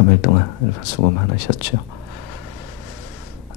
3일 동안 수고 많으셨죠.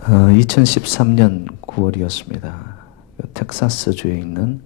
2013년 9월이었습니다. 텍사스주에 있는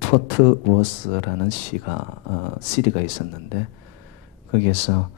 포트 워스라는 시리가 있었는데 거기에서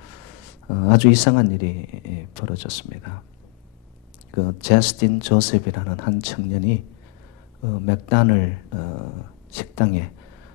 아주 이상한 일이 벌어졌습니다. 그 제스틴 조셉이라는 한 청년이 맥다널 식당에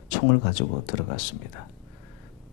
총을 가지고 들어갔습니다.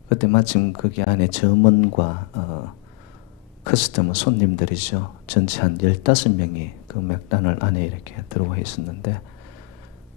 그때 마침 거기 안에 점원과 커스터머 손님들이죠. 전체 한 15명이 그 맥다널 안에 이렇게 들어와 있었는데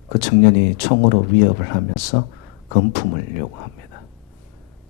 그 청년이 총으로 위협을 하면서 금품을 요구합니다.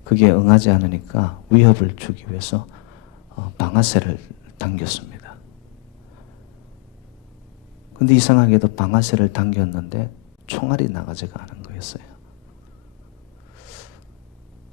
그게 응하지 않으니까 위협을 주기 위해서 방아쇠를 당겼습니다. 근데 이상하게도 방아쇠를 당겼는데 총알이 나가지가 않은 거였어요.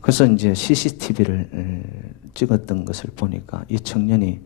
그래서 이제 CCTV를 찍었던 것을 보니까 이 청년이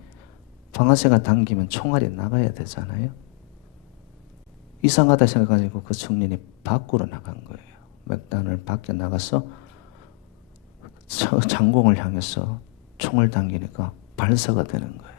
방아쇠가 당기면 총알이 나가야 되잖아요. 이상하다 생각가지고 그 청년이 밖으로 나간 거예요. 맥다널 밖에 나가서 장공을 향해서 총을 당기니까 발사가 되는 거예요.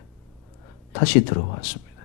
다시 들어왔습니다.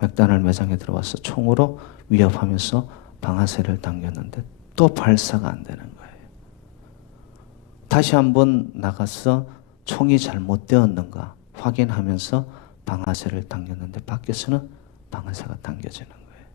맥다널 매장에 들어와서 총으로 위협하면서 방아쇠를 당겼는데 또 발사가 안 되는 거예요. 다시 한번 나가서 총이 잘못되었는가 확인하면서 방아쇠를 당겼는데 밖에서는 방아쇠가 당겨지는 거예요.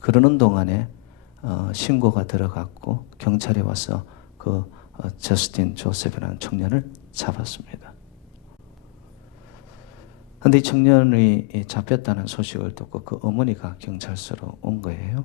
그러는 동안에 신고가 들어갔고 경찰이 와서 그 저스틴 조셉이라는 청년을 잡았습니다. 그런데 이 청년이 잡혔다는 소식을 듣고 그 어머니가 경찰서로 온 거예요.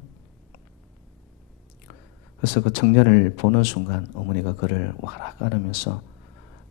그래서 그 청년을 보는 순간 어머니가 그를 와락 안으면서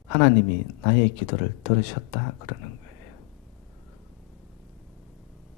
하나님이 나의 기도를 들으셨다 그러는 거예요.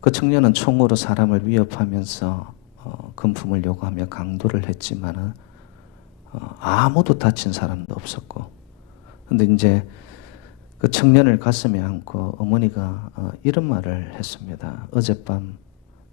그 청년은 총으로 사람을 위협하면서 금품을 요구하며 강도를 했지만은 아무도 다친 사람도 없었고, 근데 이제 그 청년을 가슴에 안고 어머니가 이런 말을 했습니다. 어젯밤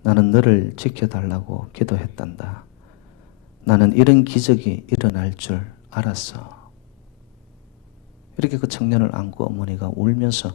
나는 너를 지켜달라고 기도했단다. 나는 이런 기적이 일어날 줄 알았어. 이렇게 그 청년을 안고 어머니가 울면서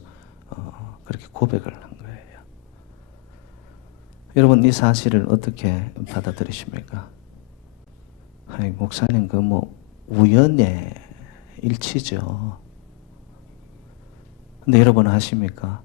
그렇게 고백을 한 거예요. 여러분, 이 사실을 어떻게 받아들이십니까? 아니, 목사님, 그 뭐 우연의 일치죠. 근데 여러분 아십니까?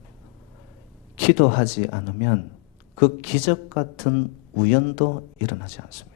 기도하지 않으면 그 기적 같은 우연도 일어나지 않습니다.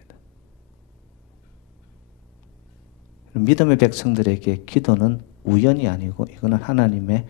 믿음의 백성들에게 기도는 우연이 아니고 이거는 하나님의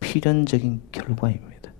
필연적인 결과입니다.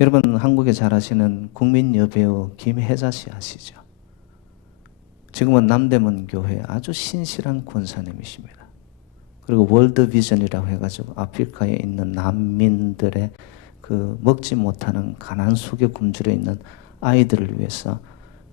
여러분, 한국에 잘 아시는 국민 여배우 김혜자 씨 아시죠? 지금은 남대문 교회 아주 신실한 권사님이십니다. 그리고 월드비전이라고 해가지고 아프리카에 있는 난민들의 그 먹지 못하는 가난 속에 굶주려 있는 아이들을 위해서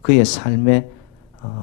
그의 삶의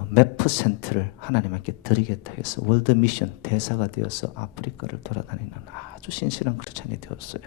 몇 퍼센트를 하나님께 드리겠다 해서 월드미션 대사가 되어서 아프리카를 돌아다니는 아주 신실한 크리스찬이 되었어요.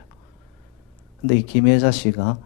근데 이 김혜자 씨가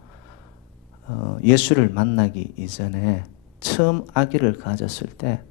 예수를 만나기 이전에 처음 아기를 가졌을 때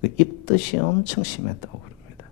그 입덧이 엄청 심했다고 그럽니다.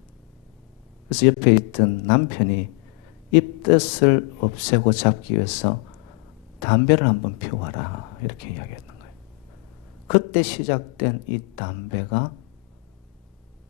그래서 옆에 있던 남편이 입덧을 없애고 잡기 위해서 담배를 한번 피워라 이렇게 이야기했던 거예요. 그때 시작된 이 담배가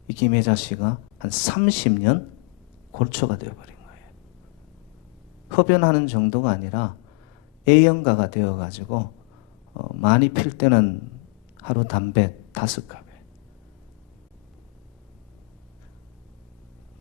이 김혜자 씨가 한 30년 골초가 되어버린 거예요. 흡연하는 정도가 아니라 A형가가 되어가지고 많이 필 때는 하루 담배 5갑에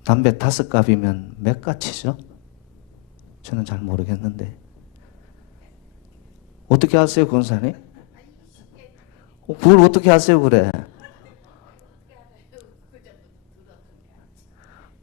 담배 5갑이면 몇 가치죠? 저는 잘 모르겠는데 어떻게 아세요, 권사님? 그걸 어떻게 아세요, 그래?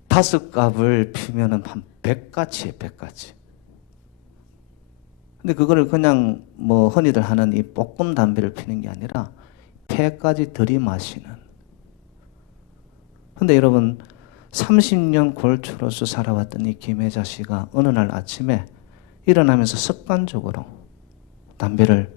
5갑을 피면은 한 100가치예요, 100가치. 근데 그거를 그냥 뭐 흔히들 하는 이 볶음 담배를 피는 게 아니라 폐까지 들이마시는. 근데 여러분, 30년 골초로서 살아왔던 이 김혜자 씨가 어느 날 아침에 일어나면서 습관적으로 담배를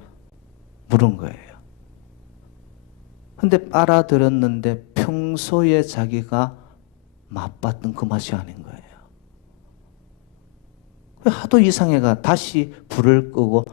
물은 거예요. 근데 빨아들였는데 평소에 자기가 맛봤던 그 맛이 아닌 거예요. 하도 이상해가 다시 불을 끄고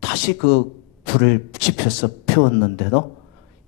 다시 그 불을 지펴서 피웠는데도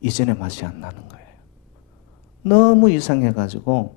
이전의 맛이 안 나는 거예요. 너무 이상해가지고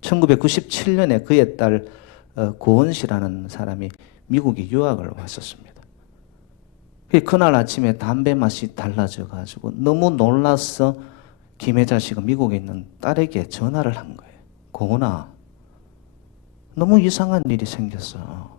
1997년에 그의 딸 고은 씨라는 사람이 미국에 유학을 왔었습니다. 그날 아침에 담배 맛이 달라져가지고 너무 놀라서 김혜자 씨가 미국에 있는 딸에게 전화를 한 거예요. 고은아, 너무 이상한 일이 생겼어.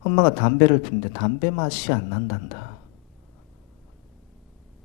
엄마가 담배를 피우는데 담배 맛이 안 난단다.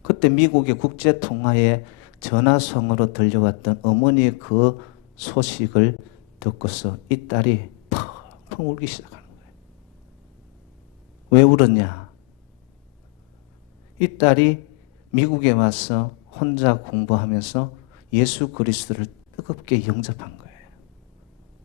그때 미국의 국제통화에 전화성으로 들려왔던 어머니의 그 소식을 듣고서 이 딸이 펑펑 울기 시작하는 거예요. 왜 울었냐? 이 딸이 미국에 와서 혼자 공부하면서 예수 그리스도를 뜨겁게 영접한 거예요.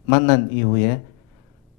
만난 이후에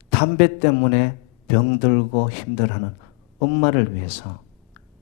담배 때문에 병들고 힘들어하는 엄마를 위해서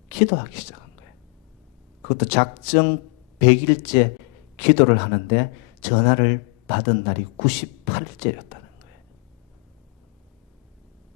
기도하기 시작한 거예요. 그것도 작정 100일째 기도를 하는데 전화를 받은 날이 98일째였다는 거예요.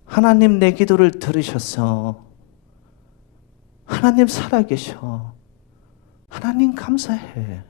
하나님 내 기도를 들으셔서 하나님 살아계셔. 하나님 감사해.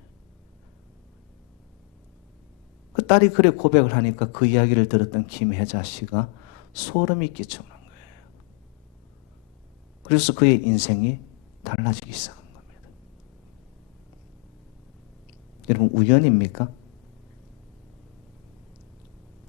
그 딸이 그래 고백을 하니까 그 이야기를 들었던 김혜자 씨가 소름이 끼쳐오는 거예요. 그래서 그의 인생이 달라지기 시작한 겁니다. 여러분, 우연입니까?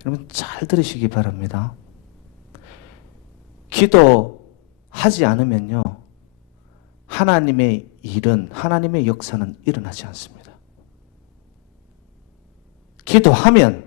여러분 잘 들으시기 바랍니다. 기도하지 않으면요, 하나님의 일은, 하나님의 역사는 일어나지 않습니다. 기도하면,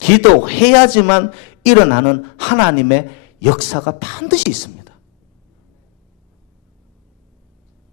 기도해야지만 일어나는 하나님의 역사가 반드시 있습니다.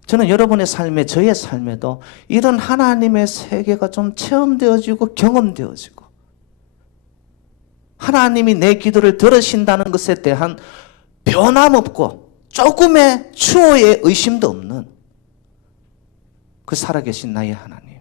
저는 여러분의 삶에, 저의 삶에도 이런 하나님의 세계가 좀 체험되어지고 경험되어지고, 하나님이 내 기도를 들으신다는 것에 대한 변함없고 조금의 추호의 의심도 없는 그 살아계신 나의 하나님.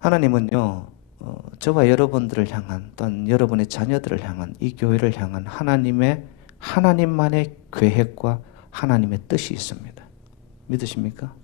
하나님은요, 저와 여러분들을 향한, 또는 여러분의 자녀들을 향한, 이 교회를 향한 하나님만의 계획과 하나님의 뜻이 있습니다. 믿으십니까?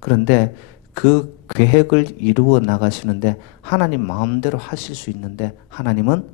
그런데 그 계획을 이루어 나가시는데 하나님 마음대로 하실 수 있는데, 하나님은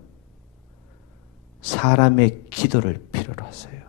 사람의 기도를 필요로 하세요.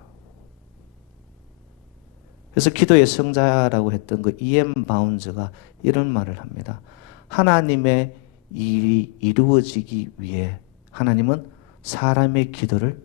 그래서 기도의 성자라고 했던 그 E.M. 바운즈가 이런 말을 합니다. 하나님의 일이 이루어지기 위해 하나님은 사람의 기도를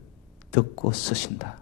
듣고 쓰신다.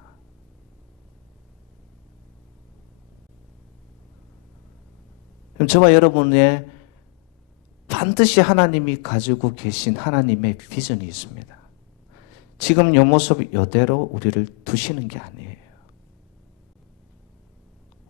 그럼 저와 여러분의 반드시 하나님이 가지고 계신 하나님의 비전이 있습니다. 지금 이 모습 이대로 우리를 두시는 게 아니에요.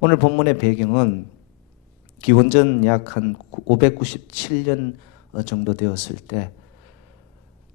오늘 본문의 배경은 기원전 약 한 597년 정도 되었을 때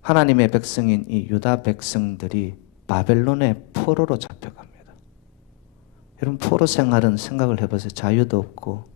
하나님의 백성인 이 유다 백성들이 바벨론의 포로로 잡혀갑니다. 여러분, 포로 생활은 생각을 해보세요. 자유도 없고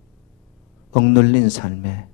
억눌린 삶에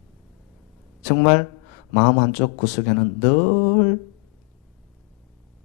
정말 마음 한쪽 구석에는 늘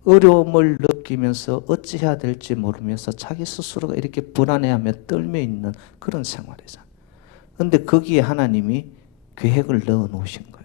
어려움을 느끼면서 어찌해야 될지 모르면서 자기 스스로가 이렇게 불안해하며 떨며 있는 그런 생활이잖아요. 그런데 거기에 하나님이 계획을 넣어 놓으신 거예요.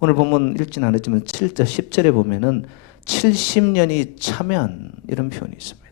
오늘 보면 읽지는 않았지만 7절 10절에 보면은 70년이 차면 이런 표현이 있습니다.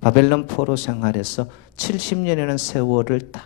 바벨론 포로 생활에서 70년이라는 세월을 다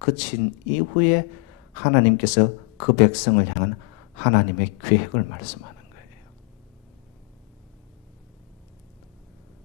거친 이후에 하나님께서 그 백성을 향한 하나님의 계획을 말씀하는 거예요.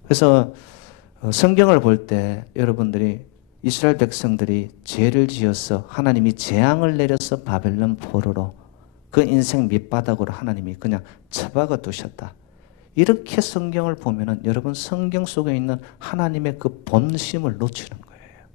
그래서 성경을 볼 때 여러분들이 이스라엘 백성들이 죄를 지어서 하나님이 재앙을 내려서 바벨론 포로로 그 인생 밑바닥으로 하나님이 그냥 처박아 두셨다. 이렇게 성경을 보면은 여러분 성경 속에 있는 하나님의 그 본심을 놓치는 거예요.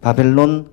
바벨론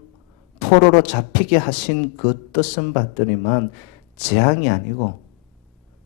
포로로 잡히게 하신 그 뜻은 받더니만 재앙이 아니고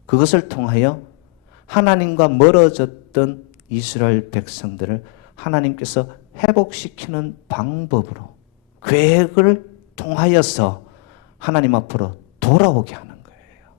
그것을 통하여 하나님과 멀어졌던 이스라엘 백성들을 하나님께서 회복시키는 방법으로 계획을 통하여서 하나님 앞으로 돌아오게 하는 거예요.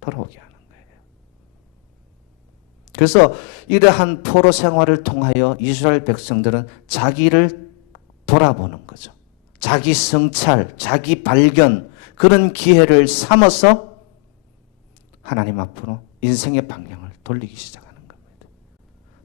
돌아오게 하는 거예요. 그래서 이러한 포로 생활을 통하여 이스라엘 백성들은 자기를 돌아보는 거죠. 자기 성찰, 자기 발견, 그런 기회를 삼아서 하나님 앞으로 인생의 방향을 돌리기 시작하는 겁니다.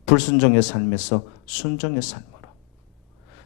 불순종의 삶에서 순종의 삶으로,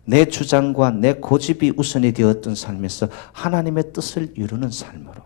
내 주장과 내 고집이 우선이 되었던 삶에서 하나님의 뜻을 이루는 삶으로.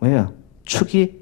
왜요? 축이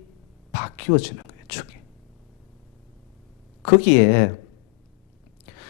바뀌어지는 거예요. 축이. 거기에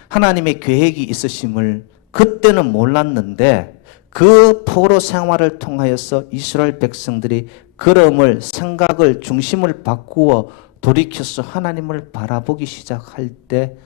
하나님의 계획이 있으심을 그때는 몰랐는데 그 포로 생활을 통하여서 이스라엘 백성들이 걸음을, 생각을, 중심을 바꾸어 돌이켜서 하나님을 바라보기 시작할 때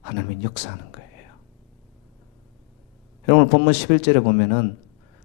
하나님은 역사하는 거예요. 여러분 본문 11절에 보면은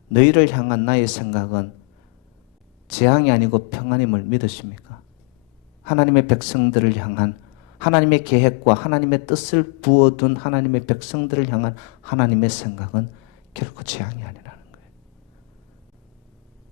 너희를 향한 나의 생각은 재앙이 아니고 평안임을 믿으십니까? 하나님의 백성들을 향한 하나님의 계획과 하나님의 뜻을 부어둔 하나님의 백성들을 향한 하나님의 생각은 결코 재앙이 아니라는 거예요.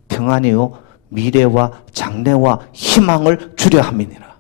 평안이요 미래와 장래와 희망을 주려 함이니라.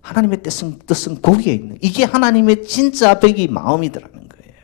하나님의 뜻은 거기에 있는, 이게 하나님의 진짜 배기 마음이더라는 거예요.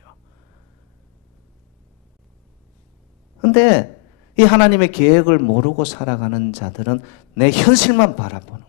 그런데 이 하나님의 계획을 모르고 살아가는 자들은 내 현실만 바라보는 거예요.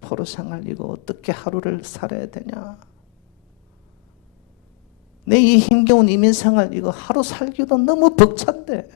포로 생활 이거 어떻게 하루를 살아야 되냐. 내 이 힘겨운 이민 생활 이거 하루 살기도 너무 벅찬데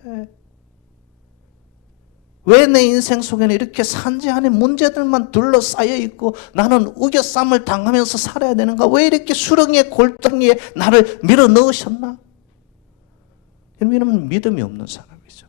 왜 내 인생 속에는 이렇게 산재안의 문제들만 둘러싸여 있고 나는 우겨쌈을 당하면서 살아야 되는가? 왜 이렇게 수렁의 골덩이에 나를 밀어 넣으셨나? 이러면 믿음이 없는 사람이죠.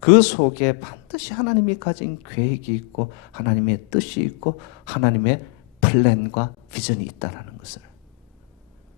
그 속에 반드시 하나님이 가진 계획이 있고 하나님의 뜻이 있고 하나님의 플랜과 비전이 있다는 것을.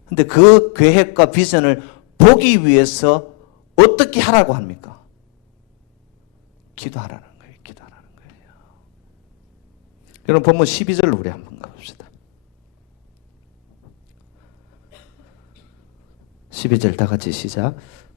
근데 그 계획과 비전을 보기 위해서 어떻게 하라고 합니까? 기도하라는 거예요. 기도하라는 거예요. 여러분 본문 12절 우리 한번 가봅시다. 12절 다 같이 시작.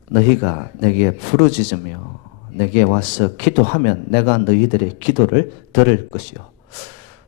너희가 내게 부르짖으며 내게 와서 기도하면 내가 너희들의 기도를 들을 것이요.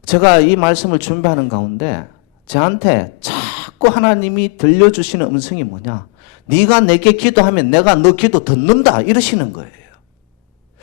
제가 이 말씀을 준비하는 가운데 저한테 자꾸 하나님이 들려주시는 음성이 뭐냐? 네가 내게 기도하면 내가 너 기도 듣는다 이러시는 거예요.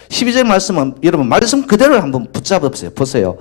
12절 말씀은 여러분 말씀 그대로 한번 붙잡으세요. 보세요.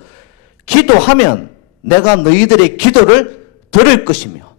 기도하면 내가 너희들의 기도를 들을 것이며.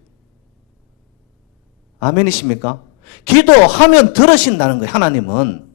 아멘이십니까? 기도하면 들으신다는 거예요. 하나님은.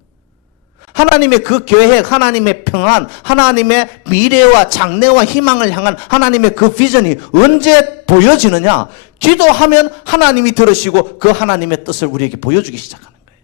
하나님의 그 계획, 하나님의 평안, 하나님의 미래와 장래와 희망을 향한 하나님의 그 비전이 언제 보여지느냐? 기도하면 하나님이 들으시고 그 하나님의 뜻을 우리에게 보여주기 시작하는 거예요.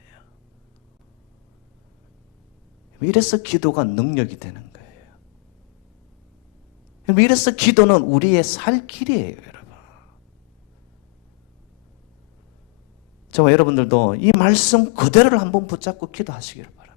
이래서 기도가 능력이 되는 거예요. 이래서 기도는 우리의 살 길이에요, 여러분. 저와 여러분들도 이 말씀 그대로를 한번 붙잡고 기도하시기를 바랍니다.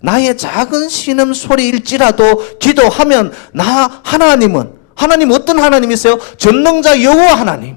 나의 작은 신음 소리일지라도 기도하면 하나님 어떤 하나님이세요? 전능자 여호와 하나님,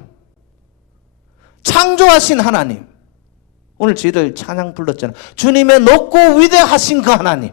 창조하신 하나님. 오늘 저희들 찬양 불렀잖아요. 주님의 높고 위대하신 그 하나님,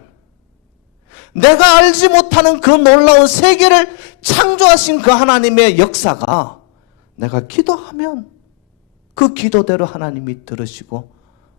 내가 알지 못하는 그 놀라운 세계를 창조하신 그 하나님의 역사가 내가 기도하면 그 기도대로 하나님이 들으시고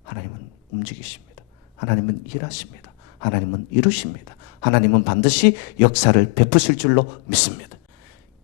하나님은 움직이십니다. 하나님은 일하십니다. 하나님은 이루십니다. 하나님은 반드시 역사를 베푸실 줄로 믿습니다.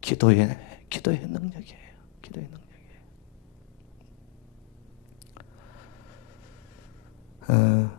기도의 능력이에요. 기도의 능력이에요.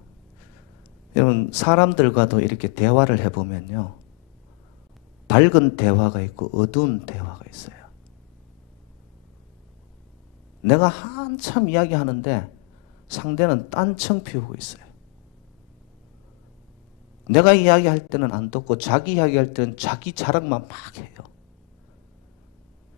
여러분 사람들과도 이렇게 대화를 해보면요, 밝은 대화가 있고 어두운 대화가 있어요. 내가 한참 이야기하는데 상대는 딴청 피우고 있어요. 내가 이야기할 때는 안 듣고 자기 이야기할 때는 자기 자랑만 막 해요.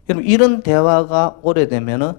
여러분 이런 대화가 오래되면은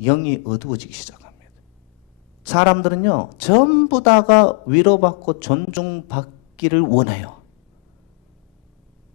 영이 어두워지기 시작합니다. 사람들은요 전부 다가 위로받고 존중받기를 원해요.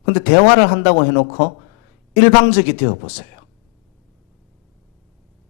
근데 대화를 한다고 해놓고 일방적이 되어 보세요.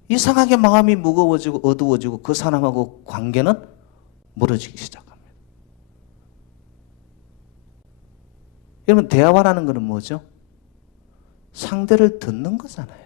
이상하게 마음이 무거워지고 어두워지고 그 사람하고 관계는 멀어지기 시작합니다. 여러분, 대화라는 것은 뭐죠? 상대를 듣는 거잖아요.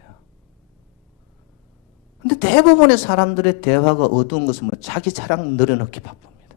근데 대부분의 사람들의 대화가 어두운 것은 뭐 자기 자랑 늘어놓기 바쁩니다.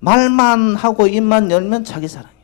말만 하고 입만 열면 자기 자랑이에요.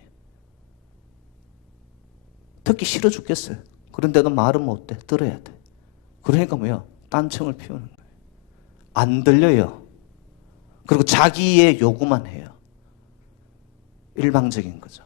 듣기 싫어 죽겠어요. 그런데도 말은 못해. 들어야 돼. 그러니까 뭐야? 딴청을 피우는 거예요. 안 들려요. 그리고 자기의 요구만 해요. 일방적인 거죠.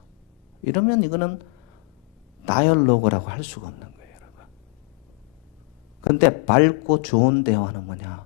이러면 이거는 다이얼로그라고 할 수가 없는 거예요, 여러분. 그런데 밝고 좋은 대화는 뭐냐?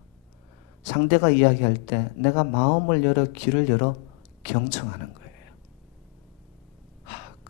상대가 이야기할 때 내가 마음을 열어 귀를 열어 경청하는 거예요.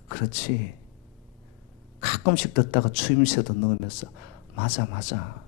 그렇지. 가끔씩 듣다가 추임새도 넣으면서 맞아.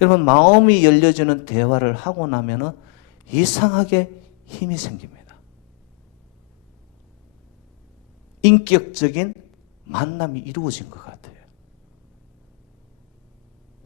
여러분, 마음이 열려지는 대화를 하고 나면은 이상하게 힘이 생깁니다. 인격적인 만남이 이루어진 것 같아요.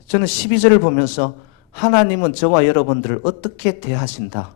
저는 12절을 보면서 하나님은 저와 여러분들을 어떻게 대하신다.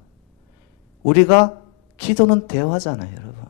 우리가 기도는 대화잖아요, 여러분.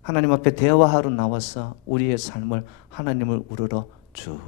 하나님 앞에 대화하러 나와서 우리의 삶을 하나님을 우러러 쭉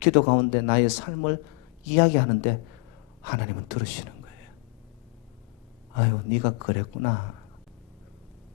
기도 가운데 나의 삶을 이야기하는데 하나님은 들으시는 거예요. 아유, 네가 그랬구나.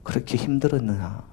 그렇게 힘들었느냐.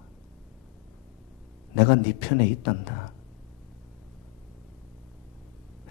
내가 네 편에 있단다.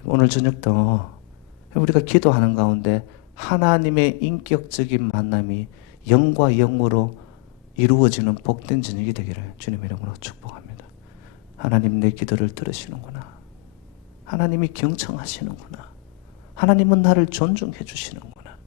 오늘 저녁도 우리가 기도하는 가운데 하나님의 인격적인 만남이 영과 영으로 이루어지는 복된 저녁이 되기를 주님의 이름으로 축복합니다. 하나님, 내 기도를 들으시는구나. 하나님이 경청하시는구나. 하나님은 나를 존중해 주시는구나.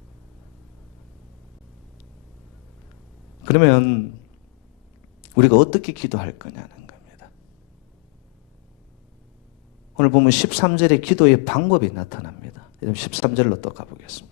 그러면 우리가 어떻게 기도할 거냐는 겁니다. 오늘 보면 13절에 기도의 방법이 나타납니다. 13절로 또 가보겠습니다.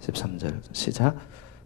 13절 시작.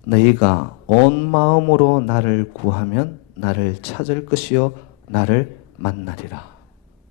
너희가 온 마음으로 나를 구하면 나를 찾을 것이요 나를 만나리라.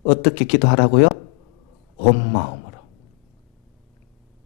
어떻게 기도하라고요? 온 마음으로.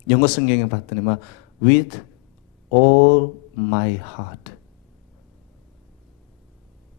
영어 성경에 봤더니만 with all my heart.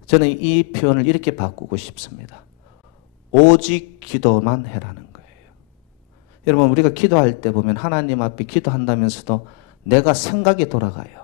저는 이 표현을 이렇게 바꾸고 싶습니다. 오직 기도만 해라는 거예요. 여러분, 우리가 기도할 때 보면 하나님 앞에 기도한다면서도 내가 생각이 돌아가요.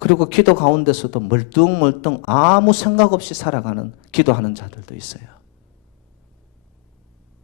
그리고 기도 가운데서도 멀뚱멀뚱 아무 생각 없이 살아가는 기도하는 자들도 있어요.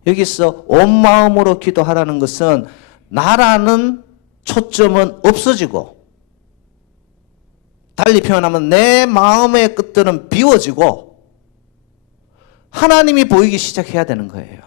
여기서 온 마음으로 기도하라는 것은 나라는 초점은 없어지고, 달리 표현하면 내 마음의 끝들은 비워지고 하나님이 보이기 시작해야 되는 거예요.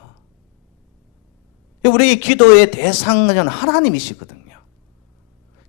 우리 기도의 대상은 하나님이시거든요.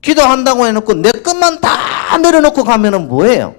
기도한다고 해놓고 내 것만 다 내려놓고 가면은 뭐예요?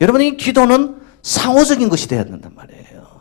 여러분, 이 기도는 상호적인 것이 되어야 된단 말이에요.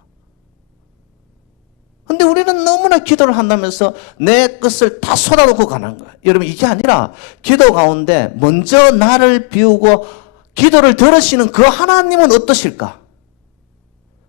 근데 우리는 너무나 기도를 한다면서 내 것을 다 쏟아놓고 가는 거예요. 여러분, 이게 아니라 기도 가운데 먼저 나를 비우고 기도를 들으시는 그 하나님은 어떠실까?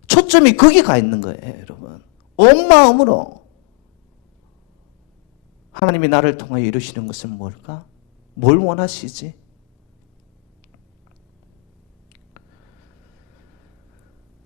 초점이 거기 가 있는 거예요, 여러분. 온 마음으로. 하나님이 나를 통하여 이루시는 것은 뭘까? 뭘 원하시지?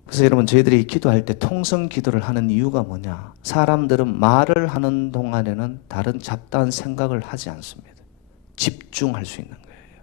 그래서 여러분, 저희들이 기도할 때 통성 기도를 하는 이유가 뭐냐? 사람들은 말을 하는 동안에는 다른 잡다한 생각을 하지 않습니다. 집중할 수 있는 거예요.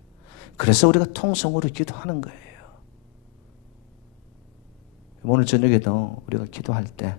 그래서 우리가 통성으로 기도하는 거예요. 오늘 저녁에도 우리가 기도할 때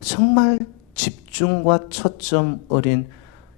정말 집중과 초점 어린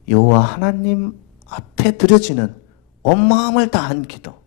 여호와 하나님 앞에 드려지는 온 마음을 다한 기도.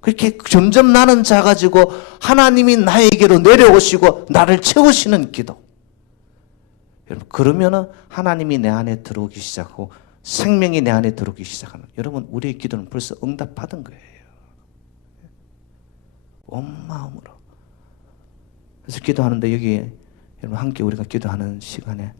그렇게 점점 나는 작아지고 하나님이 나에게로 내려오시고 나를 채우시는 기도. 여러분, 그러면은 하나님이 내 안에 들어오기 시작하고 생명이 내 안에 들어오기 시작하는. 여러분, 우리의 기도는 벌써 응답받은 거예요. 온 마음으로. 그래서 기도하는데 여기 여러분 함께 우리가 기도하는 시간에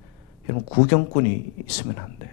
여러분 구경꾼이 있으면 안 돼요.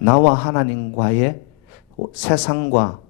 나와 하나님과의 세상과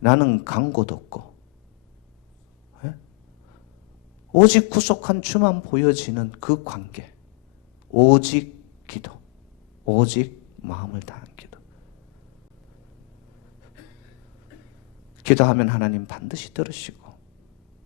나는 강고도 없고 오직 구속한 주만 보여지는 그 관계, 오직 기도, 오직 마음을 다한 기도. 기도하면 하나님 반드시 들으시고,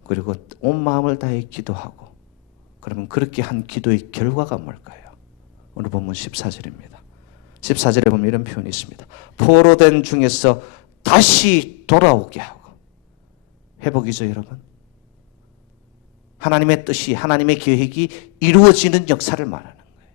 그리고 온 마음을 다해 기도하고, 그러면 그렇게 한 기도의 결과가 뭘까요? 오늘 본문 14절입니다. 14절에 보면 이런 표현이 있습니다. 포로된 중에서 다시 돌아오게 하고. 회복이죠, 여러분. 하나님의 뜻이, 하나님의 계획이 이루어지는 역사를 말하는 거예요.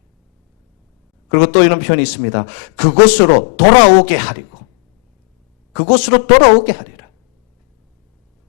그리고 또 이런 표현이 있습니다. 그곳으로 돌아오게 하리고. 그곳으로 돌아오게 하리라.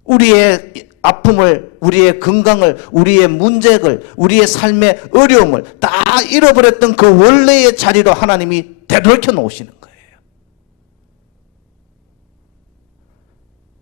우리의 아픔을, 우리의 건강을, 우리의 문제를, 우리의 삶의 어려움을 다 잃어버렸던 그 원래의 자리로 하나님이 되돌려 놓으시는 거예요.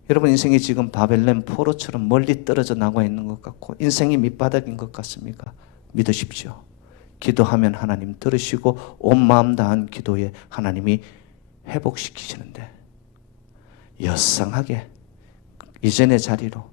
여러분, 인생이 지금 바벨론 포로처럼 멀리 떨어져 나가 있는 것 같고 인생이 밑바닥인 것 같습니까? 믿으십시오. 기도하면 하나님 들으시고 온 마음 다한 기도에 하나님이 회복시키시는데, 여상하게 이전의 자리로,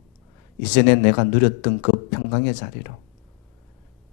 이전에 내가 누렸던 그 평강의 자리로,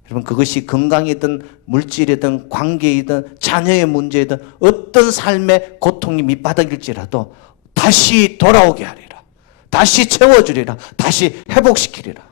여러분, 그것이 건강이든 물질이든 관계이든 자녀의 문제이든 어떤 삶의 고통이 밑바닥일지라도 다시 돌아오게 하리라. 다시 채워주리라. 다시 회복시키리라.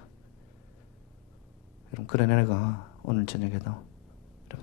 여러분, 그런 은혜가 오늘 저녁에도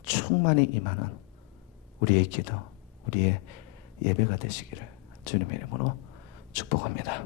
충만히 임하는 우리의 기도, 우리의 예배가 되시기를 주님의 이름으로 축복합니다.